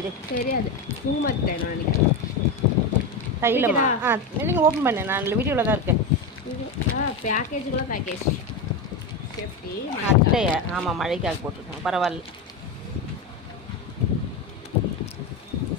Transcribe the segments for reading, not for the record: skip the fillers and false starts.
இது தெரியாது குங்குமத்து தைலம் நினைக்கிறேன். தைலமா? நீங்கள் ஓப்பன் பண்ணு, நான் வீடியோவில் தான் இருக்கேன். பேக்கேஜுக்குள்ள பேக்கேஜ் சேஃப்டி அட்டையை ஆமாம் மழைக்காக போட்டிருக்கேன், பரவாயில்ல.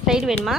சைடு வேணுமா?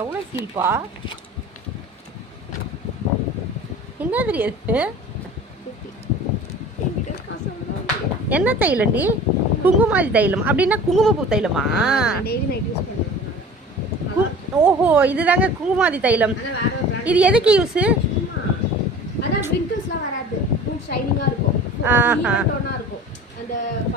எவ்வளோ சீல்ப்பா, என்ன தெரியாது? என்ன தைலண்டி? குங்குமாதி தைலம் அப்படின்னா குங்குமப்பூ தைலமா? ஓஹோ, இதுதாங்க குங்குமாதி தைலம். இது எதுக்கு யூஸு?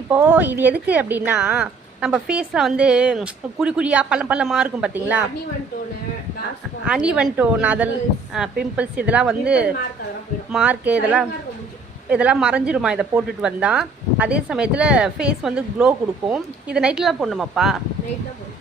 இப்போ இது எதுக்கு அப்படின்னா நம்ம ஃபேஸில் வந்து குழி குழியாக பள்ளமாக இருக்கும் பார்த்தீங்களா, அன்இவன் டோன், அதெல்லாம் பிம்பிள்ஸ், இதெல்லாம் வந்து மார்க்கு, இதெல்லாம் மறைஞ்சிருமா இதை போட்டுட்டு வந்தால். அதே சமயத்தில் ஃபேஸ் வந்து க்ளோ கொடுக்கும். இது நைட்டில் தான் போடணுமாப்பா?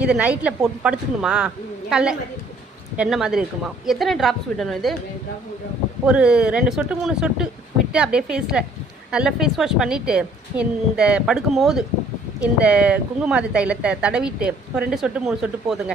இது நைட்டில் போட்டு படுத்துக்கணுமா? காலைல என்ன மாதிரி இருக்குமா? எத்தனை ட்ராப்ஸ் விடணும்? இது ஒரு 2 சொட்டு 3 சொட்டு விட்டு அப்படியே ஃபேஸில் நல்லா ஃபேஸ் வாஷ் பண்ணிவிட்டு இந்த படுக்கும்போது இந்த குங்குமாதி தைலத்தை தடவிட்டு ஒரு 2 சொட்டு 3 சொட்டு போதுங்க.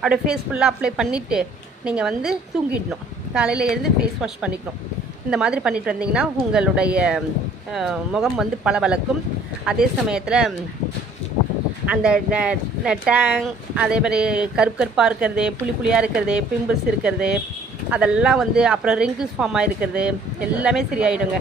அப்படியே ஃபேஸ் ஃபுல்லாக அப்ளை பண்ணிவிட்டு நீங்கள் வந்து தூங்கிடணும். காலையில் எழுந்து ஃபேஸ் வாஷ் பண்ணிக்கணும். இந்த மாதிரி பண்ணிட்டு வந்தீங்கன்னா உங்களுடைய முகம் வந்து பளபளக்கும். அதே சமயத்தில் அந்த டேங், அதே மாதிரி கருப்பாக இருக்கிறது, புளியாக இருக்கிறது, பிம்பிள்ஸ் இருக்கிறது, அதெல்லாம் வந்து அப்புறம் ரிங்கிள்ஸ் ஃபார்ம் ஆகிருக்கிறது எல்லாமே சரியாயிடுங்க.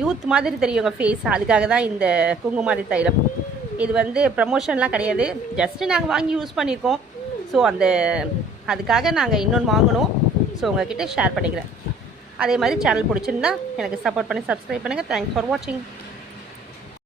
யூத் மாதிரி தெரியுங்க ஃபேஸ். அதுக்காக தான் இந்த குங்குமாதி தைலம். இது வந்து ப்ரமோஷன்லாம் கிடையாது, ஜஸ்ட்டு நாங்கள் வாங்கி யூஸ் பண்ணியிருக்கோம். ஸோ அதுக்காக நாங்கள் இன்னொன்று வாங்கினோம். ஸோ உங்கள்கிட்ட ஷேர் பண்ணிக்கிறேன். அதே மாதிரி சேனல் பிடிச்சிருந்தா எனக்கு சப்போர்ட் பண்ணி சப்ஸ்கிரைப் பண்ணுங்கள். தேங்க்ஸ் ஃபார் வாட்சிங்.